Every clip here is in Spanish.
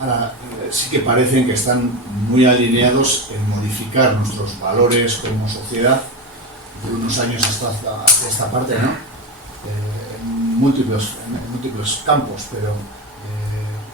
Ahora, sí que parecen que están muy alineados en modificar nuestros valores como sociedad de unos años hacia esta parte, ¿no? En múltiples campos, pero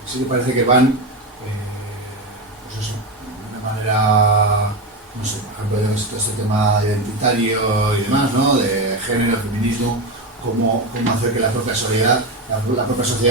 sí que parece que van, pues eso, de una manera, no sé, por ejemplo, este tema identitario y demás, ¿no? De género, feminismo, cómo hacer que la propia sociedad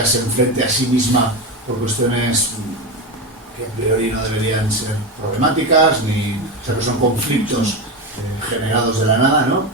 se enfrente a sí misma por cuestiones que a priori no deberían ser problemáticas, o sea, que son conflictos generados de la nada, ¿no?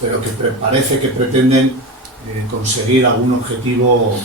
Pero que parece que pretenden conseguir algún objetivo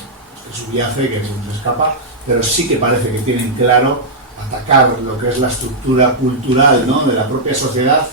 que subyace, que se nos escapa, pero sí que parece que tienen claro atacar lo que es la estructura cultural, ¿no?, de la propia sociedad.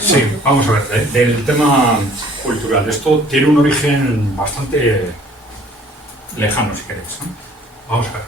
Sí, vamos a ver, del tema cultural, esto tiene un origen bastante lejano, si queréis, ¿no? Vamos a ver,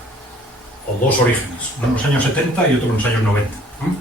o dos orígenes, uno en los años 70 y otro en los años 90, ¿no?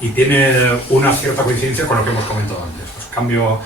Y tiene una cierta coincidencia con lo que hemos comentado antes, pues cambio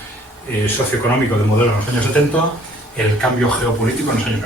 socioeconómico del modelo en los años 70, el cambio geopolítico en los años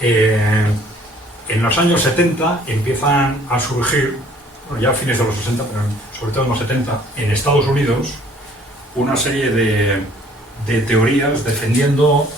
90. En los años 70 empiezan a surgir, bueno, ya a fines de los 60, pero sobre todo en los 70, en Estados Unidos, una serie de teorías defendiendo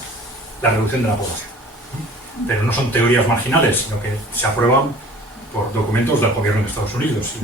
la reducción de la población. Pero no son teorías marginales, sino que se aprueban por documentos del gobierno de Estados Unidos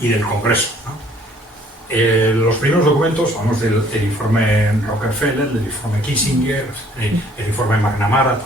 y del Congreso, ¿no? Los primeros documentos, vamos del informe Rockefeller, del informe Kissinger, el informe McNamara.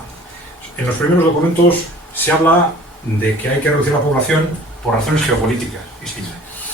En los primeros documentos se habla de que hay que reducir la población por razones geopolíticas. Y si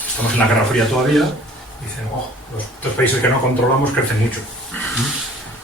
estamos en la Guerra Fría todavía, dicen, los países que no controlamos crecen mucho.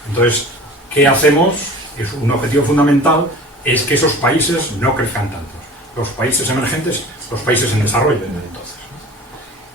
Entonces, ¿qué hacemos? Es un objetivo fundamental, es que esos países no crezcan tanto. Los países emergentes, los países en desarrollo, entonces.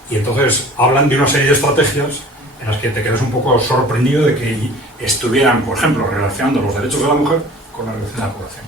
Y entonces hablan de una serie de estrategias en las que te quedas un poco sorprendido de que estuvieran, por ejemplo, relacionando los derechos de la mujer con la reducción de la población.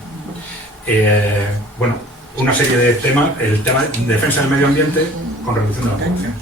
Bueno, una serie de temas, el tema de defensa del medio ambiente con reducción de la población.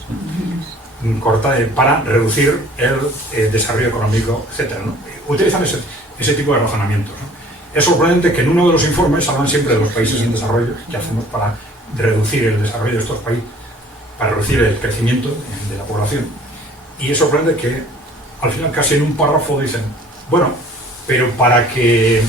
Para reducir el desarrollo económico, etc., ¿no? Utilizan ese tipo de razonamientos, ¿no? Es sorprendente que en uno de los informes hablan siempre de los países en desarrollo, que hacemos para reducir el desarrollo de estos países, para reducir el crecimiento de la población. Y es sorprendente que al final casi en un párrafo dicen, bueno, pero para que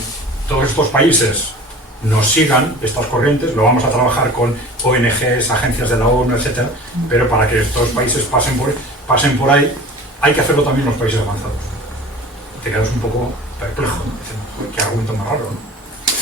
todos estos países nos sigan estas corrientes, lo vamos a trabajar con ONGs, agencias de la ONU, etc., pero para que estos países pasen por ahí, hay que hacerlo también los países avanzados. Te quedas un poco perplejo, ¿no? Dicen, qué argumento más raro,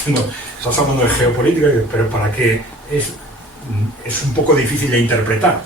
¿no? No, estás hablando de geopolítica, pero para qué es un poco difícil de interpretar,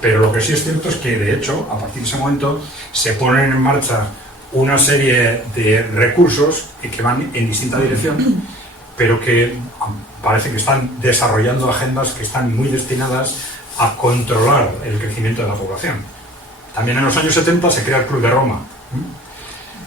pero lo que sí es cierto es que, de hecho, a partir de ese momento se ponen en marcha una serie de recursos que van en distinta dirección, pero que parece que están desarrollando agendas que están muy destinadas a controlar el crecimiento de la población. También en los años 70 se crea el Club de Roma.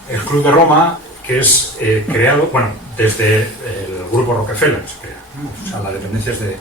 El Club de Roma, que es creado, bueno, desde el grupo Rockefeller, se crea, ¿no? O sea, las dependencias de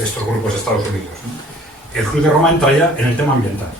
estos grupos de Estados Unidos, ¿no? El Club de Roma entra ya en el tema ambiental.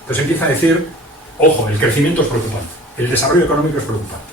Entonces empieza a decir, ojo, el crecimiento es preocupante, el desarrollo económico es preocupante,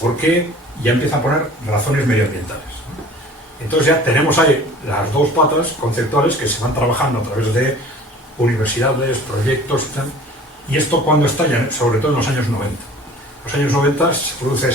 porque ya empieza a poner razones medioambientales, ¿no? Entonces ya tenemos ahí las dos patas conceptuales que se van trabajando a través de universidades, proyectos, etc. Y esto cuando estalla, sobre todo en los años 90. En los años 90 se produce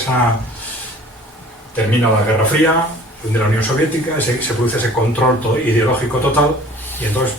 termina la Guerra Fría, de la Unión Soviética, se produce ese control ideológico total, y entonces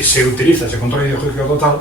se utiliza ese control ideológico total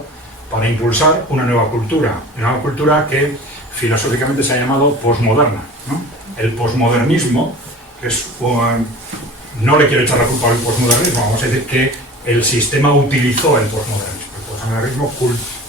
para impulsar una nueva cultura que filosóficamente se ha llamado posmoderna, ¿no? El posmodernismo, que es, no le quiero echar la culpa al posmodernismo, vamos a decir que el sistema utilizó el posmodernismo. El posmodernismo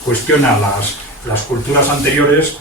cuestiona las culturas anteriores,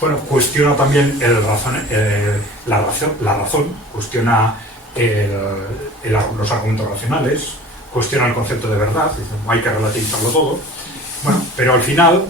bueno, cuestiona también la razón, cuestiona los argumentos racionales, cuestiona el concepto de verdad, hay que relativizarlo todo. Bueno, pero al final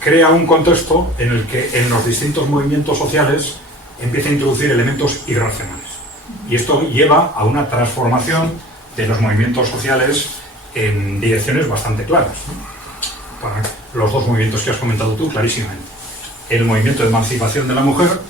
crea un contexto en el que en los distintos movimientos sociales empieza a introducir elementos irracionales. Y esto lleva a una transformación de los movimientos sociales en direcciones bastante claras, ¿no? Para los dos movimientos que has comentado tú, clarísimamente. El movimiento de emancipación de la mujer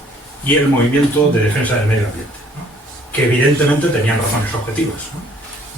y el movimiento de defensa del medio ambiente, ¿no? Que evidentemente tenían razones objetivas, ¿no?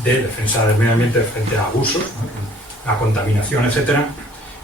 De defensa del medio ambiente frente a abusos, ¿no? La contaminación, etcétera.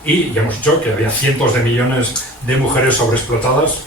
Y ya hemos dicho que había cientos de millones de mujeres sobreexplotadas,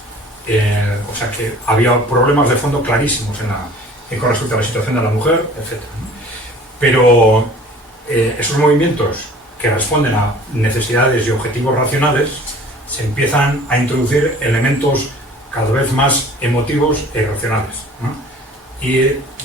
o sea que había problemas de fondo clarísimos con respecto a la situación de la mujer, etcétera, ¿no? Pero esos movimientos que responden a necesidades y objetivos racionales se empiezan a introducir elementos cada vez más emotivos e irracionales, ¿no? Y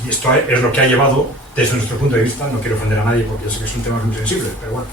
esto es lo que ha llevado, desde nuestro punto de vista, no quiero ofender a nadie porque yo sé que son temas muy sensibles, pero bueno,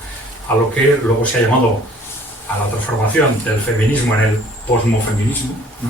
a lo que luego se ha llamado a la transformación del feminismo en el posmofeminismo, ¿no?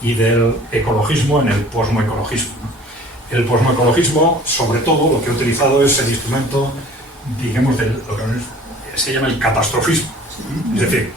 Y del ecologismo en el posmoecologismo, ¿no? El posmoecologismo, sobre todo, lo que ha utilizado es el instrumento, digamos, de lo que se llama el catastrofismo. Es decir,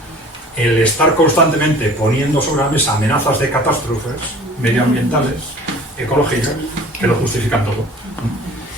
el estar constantemente poniendo sobre la mesa amenazas de catástrofes medioambientales, ecológicas, que lo justifican todo.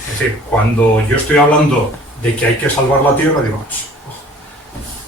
Es decir, cuando yo estoy hablando de que hay que salvar la Tierra, digo,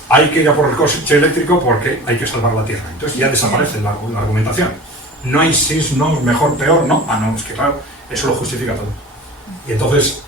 hay que ir a por el coche eléctrico porque hay que salvar la Tierra. Entonces ya desaparece la argumentación. No hay sis, no, mejor, peor, no. No, es que claro, eso lo justifica todo. Y entonces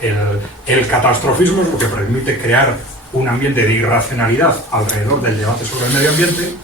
el catastrofismo es lo que permite crear un ambiente de irracionalidad alrededor del debate sobre el medio ambiente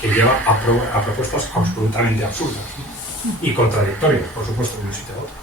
que lleva a propuestas absolutamente absurdas, ¿no? Y contradictorias, por supuesto, de un sitio a otro.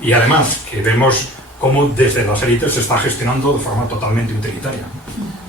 Y además que vemos cómo desde las élites se está gestionando de forma totalmente utilitaria, ¿no?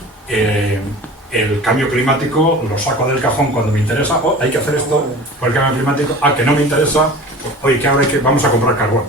El cambio climático lo saco del cajón cuando me interesa, hay que hacer esto por el cambio climático, que no me interesa, oye, que ahora vamos a comprar carbón,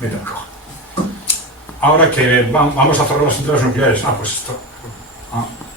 mete el cajón. Ahora que vamos a cerrar las centrales nucleares, pues esto.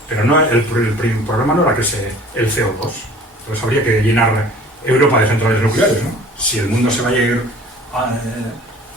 Pero no, el problema no era que el CO2, entonces habría que llenar Europa de centrales nucleares, ¿no? Si el mundo se va a ir,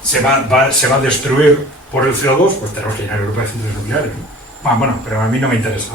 se va a destruir por el CO2, pues tenemos que llenar Europa de centrales nucleares, ¿no? Bueno, pero a mí no me interesa,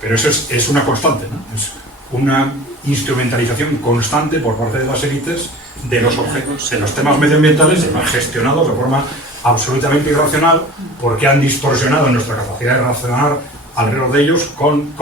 pero eso es una constante, ¿no? Es una instrumentalización constante por parte de las élites de los objetos, de los temas medioambientales, gestionados de forma absolutamente irracional, porque han distorsionado nuestra capacidad de razonar alrededor de ellos con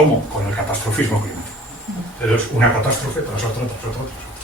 el catastrofismo climático. Entonces, una catástrofe tras otra, tras otra, tras otra.